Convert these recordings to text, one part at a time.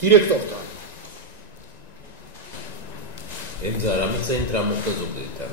დირექტორთან. ემზარ ამით რა მოხდა ზოგადად?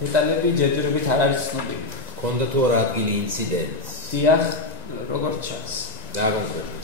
დეტალები ჯერჯერობით არ არის ცნობილი. ქონდა თუ არა ადგილი ინციდენტს? დიახ, როგორც ჩანს. და კონკრეტულად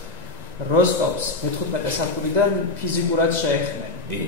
როსტოვს მე-15 სართულიდან ფიზიკურად შეეხნენ. დი.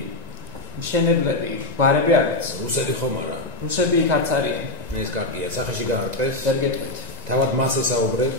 მშენებლები, გვარები არის. რუსები ხომ არა? რუსები იქ არც არიან. ეს კარგია, სახეში გააკეთეს. ვერ გეტყვით. თავად მას ესაუბრეთ?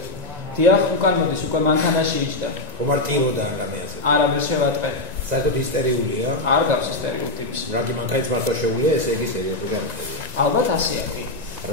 დიახ, უკან მოდის, უკვე მანქანაში იჯდა. კომარტიროდა რამე ასე. არა, ვერ შევატყე. საერთოდ ისტერიულია? არ გავს ისტერიული ტიპის. რაგი მანქანით მართლა შეუულია, ესე იგი სერიოზული გამოსულია. ალბათ ასეა.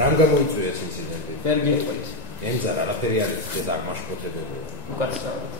რამ გამოიწვია ეს ინციდენტი? ვერ გეტყვით. ემზარ არაფერი არის ეს აღმაშფოთებელი. უკაცრავად.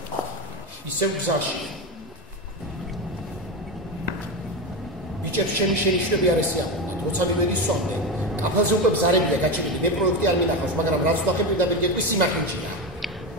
ისევ გზაში. ბიჭებს შენიშნები არ ესიამოვნათ, როცა მივედი სვამდე. კაფელზე უკვე ბზარებია გაჭირილი, მე პროექტი არ მინახავს, მაგრამ რაც ვახებ პირდაპირ გეტყვი სიმახინჯია.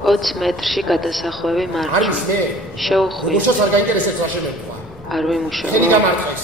20 მეტრში გადასახვევი მარჯვნივ. არის მე. შეუხვი. როცა არ გაინტერესებს რა შემედგა. არ ვიმუშაო. ხელი გამარტყეს.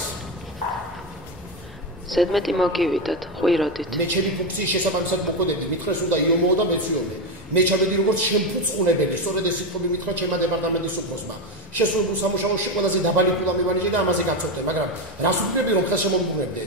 ზედმეტი მოგივიდათ, ყვიროდით. მე ჩემი ფუნქციის შესაბამისად მოკვდები, მითხრეს უნდა იომოო და მეცვიოდე. მე ჩავედი როგორც შემფუძყუნებელი, სწორედ ეს სიტყვები მითხრა ჩემმა დეპარტამენტის უფროსმა. შესრულებულ სამუშაოში ყველაზე დაბალი ფულა მივანიჭე და ამაზე გაცნობდე, მაგრამ რას ვფიქრები რომ ხელ შემომგუნებდე?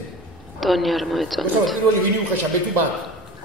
ტონი არ მოეწონათ. პირველი ვინი უხეშა მე თუ ბარ?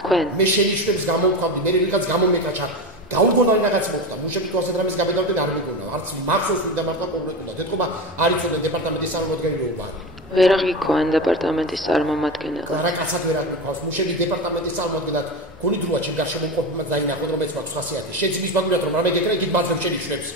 თქვენ. მე შენიშნებს გამოვხავდი, მე რიგაც გამომეკაჩა. გაუგონარი რაღაც მოხდა. მუშები თუ ასეთ რამეს გაბედავდნენ არ მეგონა. არც მახსოვს უნდა მარტო კონკრეტულად. ეთქობა არ იცოდე დეპარტამენტის წარმომადგენლობა. ვერ აღიქوان დეპარტამენტის წარმომადგენელი. არა კაცად ვერ აღიქوان. მუშები დეპარტამენტის წარმომადგენლად გონიდროა ჩემ გარშემო მყოფმა დაინახოთ რომ ეს მაქვს ხასიათი. შეძინის მაგურად რომ რამე გეკრა იქით ბაძებს შენიშნებს.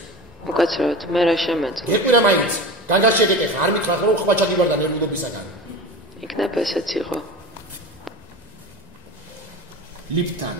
უკაცრავად, მე რა შემეძლო. გეკვირა მაინც. განგას შეგეკეხა, არ მითხრა რომ ხვაჩა გიბარდა ნერვულობისაგან. იქნებ ესეც იყო. ლიფტან.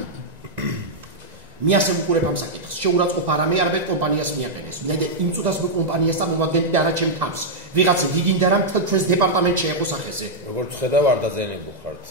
მიასე უყურებ ამ საკითხს. შეურაცხყოფა არა მე არამედ კომპანიას მიაყენეს. მე იმ წუთას მე კომპანიას და მომადგენელი არა ჩემ თავს. ვიღაცა გიგინდა რა მთელ ჩვენს დეპარტამენტში ეყო სახეზე. როგორც ხედავ არ დაძენებულ ხართ.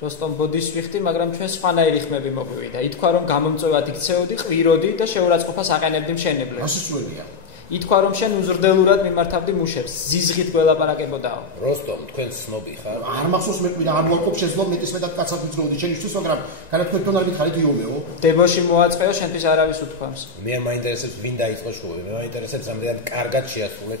როსტომ ბოდის ვიხდი, მაგრამ ჩვენ სხვანაირი ხმები მოგვივიდა. ითქვა რომ გამომწვევად იქცეოდი, ყვიროდი და შეურაცხყოფას აყენებდი მშენებლებს. ასე სწორია. ითქვა რომ შენ უზრდელურად მიმართავდი მუშებს, ზიზღით გველაპარაკებოდაო. როსტომ, თქვენ ცნობი ხარ? არ მახსოვს მე ყვირა არ ვაკობ შეძლო მეტისმეტად კაცად ვიწროვდი ჩემისთვის, მაგრამ განა თქვენ თვითონ არ მითხარით იომეო. დებოში მოაწყეო, შენთვის არავის უთქვამს. მე მაინტერესებს ვინ დაიწყო შუები, მე მაინტერესებს რამდენად კარგად შეასრულეთ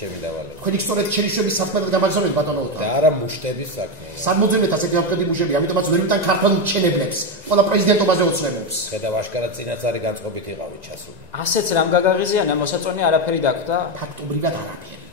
ჩემი დავალება. თქვენ იქ სწორედ შენიშნების საქმედ გამაგზავნეთ ბატონოთა. და არა მუშტების საქმე. სამოძებნეთაც ეგ გამყედი მუშები, ამიტომაც ვერ ვიტან ქართულ მშენებლებს. ყველა პრეზიდენტობაზე ოცნებობს. ხედავ აშკარად წინასწარი განწყობით იყავით ჩასული. ასეც რამ გაგაღიზიანა, მოსაწონი არაფერი დაგდა? ფაქტობრივად არაფერი.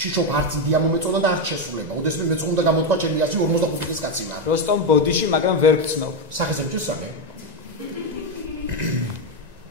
შიშობ არც იდეა მომეწონა და არც შესრულება. ოდესმე მეც უნდა გამოთქვა ჩემი 145 წლის კაცი ვარ. როსტომ ბოდიში, მაგრამ ვერ გცნობ. სახეზე ვჭირსამე.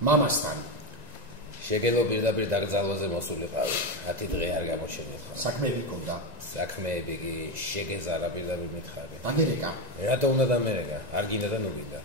მამასთან. შეგელო პირდაპირ დაკრძალვაზე მოსულიყავი. 10 დღე არ გამოჩენილ. საქმეები გქონდა. საქმეები კი შეგეზარა პირდაპირ მითხარი. აგერეკა. რატო უნდა დამერეკა? არ გინდა და ნუ გინდა.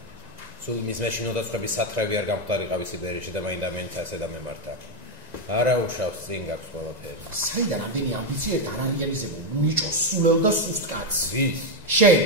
სულ მის მეშინოდაწყების სათრავი არ გამختارიყავი სიბერეში და მაინდა მენც ასე დამემართა. არა უშავს წინ გაქვს ყველაფერი. საიდან ამდენი ამბიციები არ არიანიზებულ ნიჭოს სულელ და სუსტ კაცს. ვის? შენ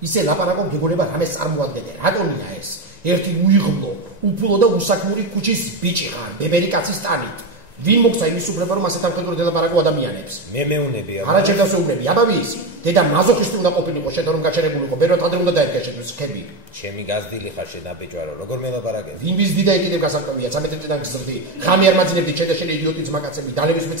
ისე ლაპარაკობ გეგონება რამეს წარმოადგენე. რატომია ეს? ერთი უიღბლო, უფულო და უსაქმური ქუჩის ბიჭი ხარ, ბებერი კაცის ტანით. ვინ მოგცა იმის უფლება რომ ასეთ ამხედროდ ელაპარაკო ადამიანებს? მე მეუნები აბა. არა ჩემ დასეულები, აბავის. დედა მაზოხისტი უნდა ყოფილიყო, შენ რომ გაჩერებულიყო, ბეროთ ადრე უნდა დაედგა შენ ხები. ჩემი გაზდილი ხარ შენ აბეჭვარო, როგორ მელაპარაკებ? ვინ ვიზდი და ეკიდებ გასაკვირია, 13 წლიდან გზრდი. ღამე არ მაძინებდი შენ და შენ იდიოტი ძმაკაცები, დალების მეც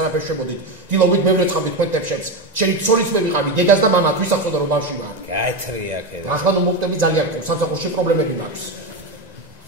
არაფერს შებოდით. დილობით მე ვრეცხავდით თქვენ ტეპშებს. შენი ცოლის მე ვიყავი, დედას და მამას ვის ახსოვდა რომ ბავშვი ვარ. გაეთრია ქედა. ახლა ნუ მოვტები ძალიან გქონს, სამსახურში პრობლემები მაქვს.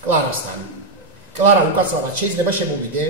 კლარასთან. კლარა უკაცრავად შეიძლება შემოვიდე?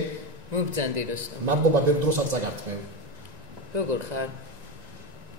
მოგძანდი როსტომ. მადლობა ბევრ დროს არ წაგართმევ. როგორ ხარ?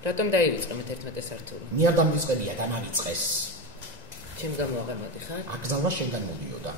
რატომ დაივიწყე მე-11 სართული? მე არ დამვიწყებია, დამავიწყეს. ჩემ გამო აღარ მოდიხარ? აკრძალვა შენგან მოდიოდა.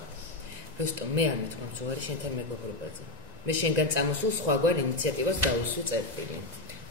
როსტომ, მე არ მეთქვამს უარი შენთან მეგობრობაზე. მე შენგან წამოსულ სხვაგვარ ინიციატივას დაუსვი წერტილი.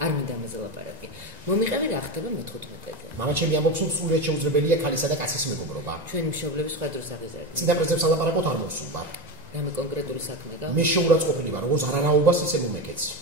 არ მინდა ამაზე ლაპარაკი. მომიყევი რა ხდება მე-15-ზე. მამა ჩემი ამბობს, რომ სრულიად შეუძლებელია ქალისა და კაცის მეგობრობა. ჩვენი მშობლები სხვა დროს აღიზარდნენ. წინა პრეზიდენტს ალაპარაკოთ არ მოსულბარ. რამე კონკრეტული საქმე გაქვს? მე შეურაცხყოფილი ვარ, როგორც არარაობას ისე მომეკეცი.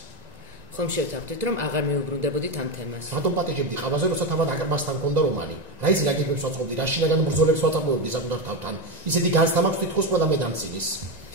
ხომ შევთანხმდით, რომ აღარ მეუბრუნდებოდით ამ თემას. რატომ პატეჟებდი ხავაზე, როცა თავად აკრბასთან მქონდა რომანი? რა ისი რაგებებს ვაწყობდი, რა შინაგან ბრძოლებს ვაწარმოებდი საკუთარ თავთან. ისეთი განცდა მაქვს თითქოს ყველა მე დამცინის.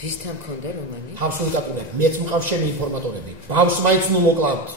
ვისთან მქონდა რომანი? აბსოლუტურად. მეც მყავს შენი ინფორმატორები. ბავს მაინც ნუ მოკლავთ.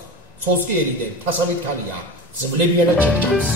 ცოლს კი ერიდენ, თასავით ქალია. ძვლებიანად ჩეჭავს.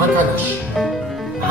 მანქანაში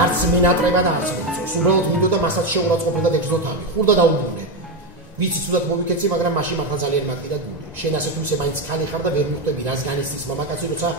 არც მინატრება და არც მოწოს. უბრალოდ მინდოდა მასაც შეურაცხყოფა და დეგზო თავი. ხურდა დაუბრუნე. ვიცი თუნდაც მომიქეცი, მაგრამ მაშინ მართლა ძალიან მარტივდა გული. შენ ასე თუ ისე მაინც ხალი ხარ და ვერ მიხვდები რას განიცდის მამაკაცი, როცა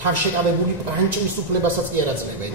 თან შეკავებული პრანჭის უფლებასაც კი არ აძლევენ.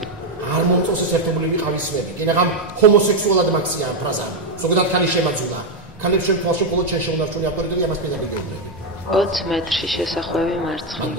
არ მომწონს ეს ერთობლივი ყავისფერი. კენაღამ ჰომოსექსუალად მაქსია ფრაზა. ზოგადად ხალი შემაძულა. ქალებს შენ თვალში მხოლოდ შენ შეუნარჩუნე ავტორიტეტი, ამას მე დაგიგეუბნები. 20 მეტრში შესახვევი მარცხნივ.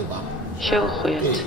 შევხვიეთ.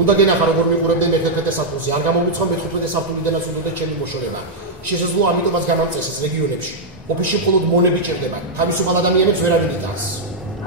უნდა გენახა როგორ მიყურებდნენ მე-11 სართულზე. არ გამომიცხვა მე-15 სართულიდანაც უნდა ჩემი მოშორება. შესაძლოა ამიტომაც გამავწესეს რეგიონებში. ოფისში მხოლოდ მონები ჭირდება. თავისუფალ ადამიანებს ვერავინ იტანს.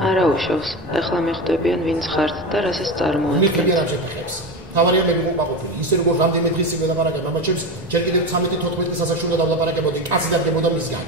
არა უშავს. ეხლა მიხვდებიან ვინც ხართ და რასაც წარმოადგენთ. მიხვდებიან ამ შეფეხებს. თავარია მე მოგყვაყოფილი. ისე როგორ რამდენიმე დღის წინ ველაპარაკე მამაჩემს, ჯერ კიდევ 13-14 წელს უნდა ვლაპარაკებოდი, კაცი დაგდებოდა მისგან.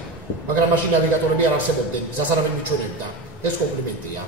მაგრამ მაშინ ნავიგატორები არ არსებობდნენ, გზას არავინ მიჩვენებდა. ეს კომპლიმენტია.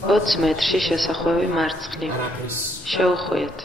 20 მეტრში შესახვევი მარცხნივ. არაფრის. შევხვიეთ.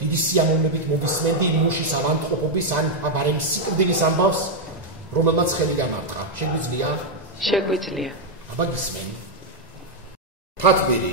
დიდი სიამოვნებით მოვისმენდი მუშის ავანტყოფობის ან აბარემის სიკვდილის ამბავს, რომელმაც ხელი გამარტყა. შეგვიძლია? შეგვიძლია. აბა გისმენ. თათბირი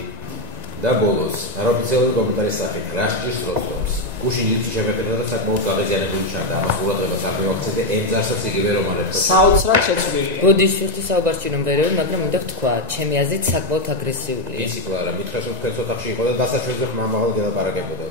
და ბოლოს არაოფიციალური კომენტარის სახით რა სჭირს როსტომს? გუშინ იცი შეფეთერდა და საკმაოდ გაღიზიანებული ჩანდა. ამას ყურადღებას არ მივაქცევდი, ემძარსაც იგივე რომ არ ერთხელ. საოცრად შეცვლილია. ბოდიშ ვიხტის საუბარში რომ ვერევი, მაგრამ უნდა ვთქვა, ჩემი აზრით საკმაოდ აგრესიულია. იცი კლარა, მითხრეს რომ თქვენ ოთახში იყო და დასაშვებზე ხმამაღალ გელაპარაკებოდა.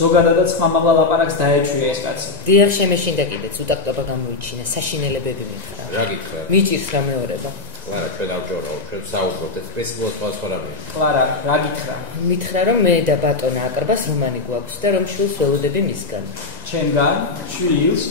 ზოგადადაც ხმამაღლა ლაპარაკს დაეჩვია ეს კაცი. დიახ, შემეშინდა კიდეც უტაკტობა გამოიჩინა, საშინელებები მითხრა. რა გითხრა? მიჭირს რა მეორება. კლარა, ჩვენ ავჯორავ, ჩვენ საუბრობთ, ეს პრინციპულად სხვა რამეა. კლარა, რა გითხრა? მითხრა რომ მე და ბატონა აკრბას რომანი გვაქვს და რომ შვილს ველოდები მისგან. ჩემგან შვილს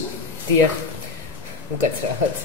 დიახ, უკაცრავად.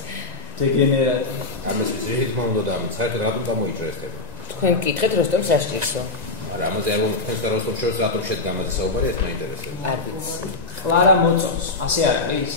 დეგენერატი. ამას ვიზრით მომდო და ამით საერთოდ რატომ გამოიჭრეს თემა? თქვენ გკითხეთ როსტომს რა სჭირსო? არა, ამაზე არ ვთქვენს და როსტომ შორს რატომ შედგა ამაზე საუბარი, ეს მაინტერესებს. არ ვიცი. კლარა მოწონს, ასე არ არის?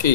კი.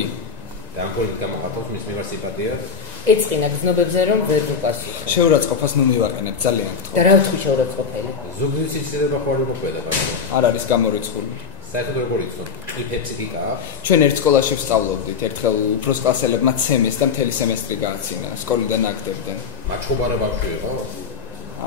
და ამ პოლიტიკა გამოხატავს მის მიმართ სიმპათიას. ეწყინა გზნობებზე რომ ვერ უპასუხო. შეურაცხყოფას ნუ მივაყენებ, ძალიან და გთხოვ. რა ვთქვი შეურაცხყოფელი? ზუგდიდის სიცილება ხო არ მოხვედა ბატონო. არ არის გამორიცხული. საერთოდ როგორ იცნობ? ყიფებს იქაა? ჩვენ ერთ სკოლაში ვსწავლობდით, ერთხელ უფროს კლასელებმა ცემეს და მთელი სემესტრი გააცინა, სკოლიდან აგდებდნენ. მაჩხუბარა ბავშვი იყო?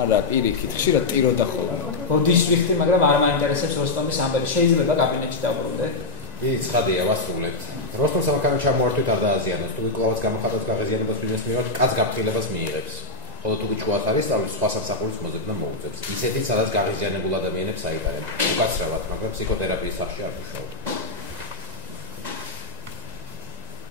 არა, პირიქით, ხშირად ტიროდა ხოლმე. ბოდიშ ვიხტი, მაგრამ არ მაინტერესებს როსტომის ამბები. შეიძლება კაბინეტში დავბრუნდე? ის ცხადია, ვასრულებთ. როსტომს ამქან ჩამოართვით არ დააზიანოს, თუ კლავაც გამოხატავს გაღიზიანებას ვინმეს მიმართ, კაც გაფრთხილებას მიიღებს. ხოლო თუ ბიჭყუათ არის, სწავლის სხვა სამსახურის მოძებნა მოუწევს. ისეთით, სადაც გაღიზიანებულ ადამიანებს აიყარებს. უკაცრავად, მაგრამ ფსიქოთერაპიის სახში არ მუშაობს.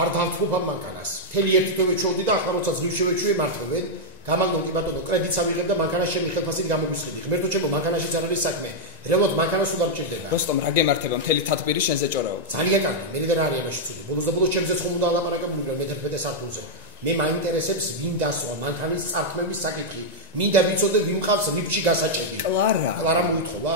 არ დავთმობ მანქანას. მთელი ერთი თვე ვეჩვეოდი და ახლა როცა ძლივ შევეჩვიე მართლობენ. გამაგდონ კი ბატონო, კრედიტს ავიღებ და მანქანას ჩემი ხელფასით გამოგვისყიდი. ღმერთო ჩემო, მანქანაშიც არ არის საქმე. რეალურად მანქანას უნდა მჭირდება. როსტომ, რა გემართება, მთელი თათბირი შენზე ჭორაობ. ძალიან კარგი, მე და რა არის ამაში ცუდი. ბოლოს და ბოლოს ჩემზეც ხომ უნდა ალაპარაკებულიყო მე-11 სართულზე. მე მაინტერესებს ვინ დასვა მანქანის წარქმების საკითხი. მინდა ვიცოდე ვინ მყავს ლიფტში გასაჭები. კლარა. კლარა მოითხოვა?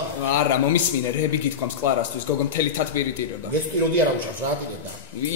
არა, მომისმინე, რები გითქვამს კლარასთვის, გოგო მთელი თათბირი ტიროდა. ეს პიროდი არა უშავს, რა ატირებდა.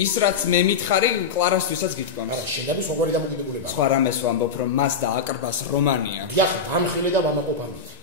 ის რაც მე მითხარი, კლარასთვისაც გითქვამს. არა, შენდაბის მოგვარი დამოკიდებულება. სხვა რამეს ვამბობ, რომ მას და აკრბას რომანია. დიახ, დამხილე და მამაყოფანით.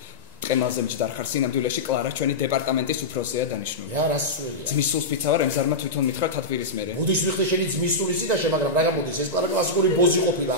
ტყემალზე მჯდარ ხარ, სინამდვილეში კლარა ჩვენი დეპარტამენტის უფროსია დანიშნული. რა რასწველია. ძმის სულს ვიცავარ, ემზარმა თვითონ მითხრა თათბირის მერე. ბუდის ვიხდე შენი ძმის სულის წინაშე, მაგრამ რა გამოდის, ეს კლარა კლასიკური ბოზი ყოფილა.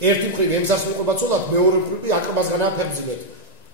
ერთი მხრივ ემზარს მიყვება ცოლად, მეორე მხრივ აკრბასგანაა ფერმზილეთ.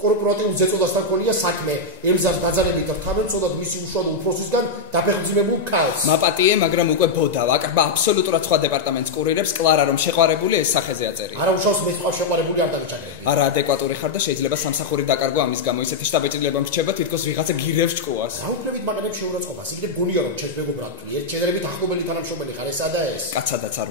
კორპორატიულ ზეწოლასთან ქონია საქმე, ემზარს გაძარებით რთავენ ცოლად მისი უშუალო უფროსისგან დაფეხმძიმებულ ქალს. მაპატიე, მაგრამ უკვე ბოდავ, აკრბა აბსოლუტურად სხვა დეპარტამენტს კურირებს, კლარა რომ შეყვარებული ეს სახეზე აწერია. არა უშავს მე თქვა შეყვარებული არ დაგეჭაგრები. არა ადეკვატური ხარ და შეიძლება სამსახური დაკარგო ამის გამო, ისეთი შტაბეჭდილება მრჩება, თითქოს ვიღაცა გირევს ჭკუას. რა უბრალოდ მაგალებს შეურაცხყოფას, იქნებ გონია რომ ჩემს მეგობრად თუ ერთ შედარებით ახლობელი თანამშრომელი ხარ ესა და ეს. კაცადაც არ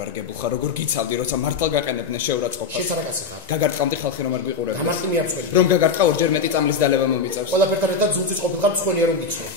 ვარგებულ ხარ, როგორ გიცავდი, როცა მართალ გაყენებდნენ შეურაცხყოფას. შესარაკაცი ხარ. გაგარტყამდი ხალხი რომ არ გვიყურებდეს. გამარტი მიარწყვეტი. რომ გაგარტყა ორჯერ მეტი წამლის დალევა მომიწევს. ყველაფერთან ერთად ზუსტის ყოფილიყარ მწვენია რომ გიცნო.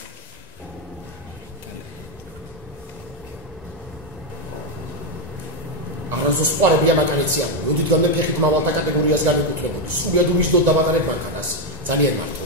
არასდროს ყარებია მანქანიცია. ოდითგანვე ფეხით მავალთა კატეგორიას განეკუთვნებოდი. სულიად უმისდოდ დავაყენებ მანქანას. ძალიან მარტო.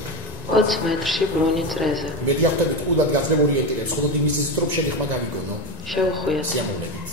20 მეტრში ბრუნი წრეზე. მეტი ახტებით ყუდად გაცნებ ორიენტირებს, ხოლო იმის სტროფ შედიხმა გავიგონო. შევხვიეთ. სიამოვნებით.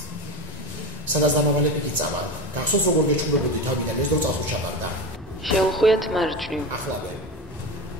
სადაც დამავალები გიწავა. გახსოვს როგორ გეჭულებოდი თავიდან ეს დრო წასულ ჩაბარდა. შევხვიეთ მარჯვნივ. ახლავე.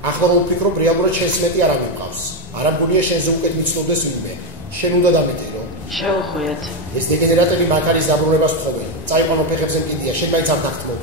ახლა რომ ვფიქრობ, რეალურად შენს მეტი არ ამიყავს. არ ამგონია შენზე უკეთ მიცნობდეს ვინმე. შენ უნდა დამეტირო. შევხვიეთ. ეს დეგენერატები მანქანის დაბრუნებას თხოვენ. წაიყვანო ფეხებზე მკიდია, შენ მაინც არ დახტმობ.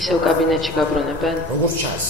ისევ კაბინეტში გაბრუნებენ? როგორც ჩანს.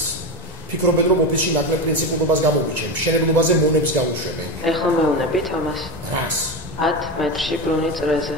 ფიქრობენ რომ ოფისში ნაკლებ პრინციპულობას გამოვიჩენ, მშენებლობაზე მონებს გაუშვებენ. ეხლა მეუნებით ამას. რას? 10 მეტრში ბრუნი წრეზე.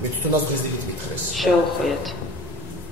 მე თვითონაც დღეს დიდით მითხრეს. შეუხვიეთ.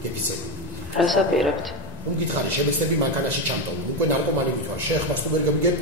გეფიცები. რას აპირებთ? გითხარი, შემეცდები მანქანაში ჩამტოვ. უკვე ნარკომანი ვითვალ, შეეხმას თუ ვერ გამიგებ,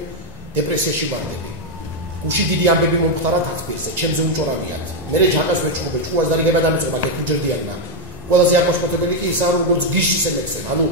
დეპრესიაში ვარდები. გუში დიდი ამბები მომხდარა თაცბირზე, ჩემზე უჭორავიათ. მე ჯაკას ვეჭუბე, ჭუას დარიგება დამეწობა, გეფუჯერდიანმა. ყველაზე აკოშკოტებელი კი ისაა, როგორც გიშის ემექსენ, ანუ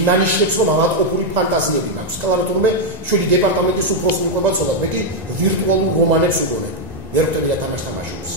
იმანიშნებს, რომ ამატყოფური ფანტაზიები მაქვს. კლარა თურმე, შვილი დეპარტამენტის უფროსი მიყვება ცოდად, მე კი ვირტუალურ რომანებს უგონებ. ვერ ვხვდები და თამაშს.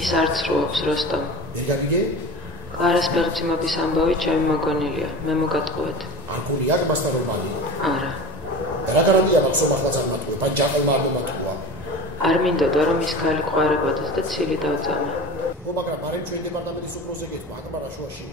ის არც როობს, როსტომ. ვერ გაგიგე? კლარას ფეხმძიმების ამბავი ჩემი მოგონილია. მე მოგატყუეთ. არ გული აქ მასთან რომანია. არა. რა გარანტია მაქვს, რომ ახლა წარმატებია, ჯაყელმა არ მომატყუა. არ მინდოდა რომ ის ქალი ყვარებოდეს და ცილი დავწამე. მაგრამ არემ ჩვენ დეპარტამენტის უფროსზე გეთქვა, აკბარა შუაში.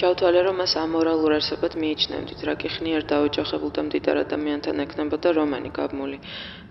ჩავთვალე რომ მას ამორალურ არსებად მიიჩნევდით, რა კი ხნიერ დაოჯახებულ და მდიდარ ადამიანთან ექნებოდა რომანი გაბმული.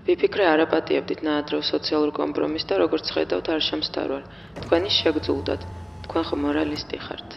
ვიფიქრე არაპატიებდით ნაადრევ სოციალურ კომპრომისს და როგორც ხედავთ არ შემსდარვალ. თქვენი შეგძულდათ. თქვენ ხო მორალისტი ხართ.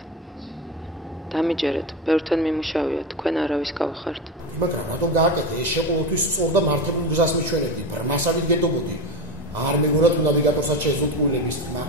დამიჯერეთ, ბევრთან მიმუშავია, თქვენ არავის გავხართ. მაგრამ რატომ გააკეთე ეს შეყოლთვის სწორ და მართებულ გზას მიჩვენებდი, ბრმასავით გედობოდი. არ მეგონათ უნდა ვიგატოსაც შეეძლოთ ყუილების თქმა.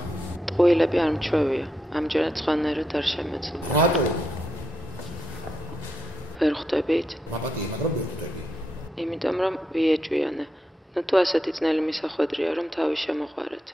ყუილები არ მჩვევია, ამჯერად სხვანაირად არ შემეძლო. რატო? ვერ ხვდებით? მაპატიე, მაგრამ ვერ ხვდები. იმიტომ რომ ვიეჭვიანე. ნუ თუ ასეთი ძნელი მისახვედრია, რომ თავი შემოყარეთ.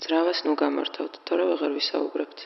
ძრავას ნუ გამართავთ, თორე ვეღარ ვისაუბრებთ.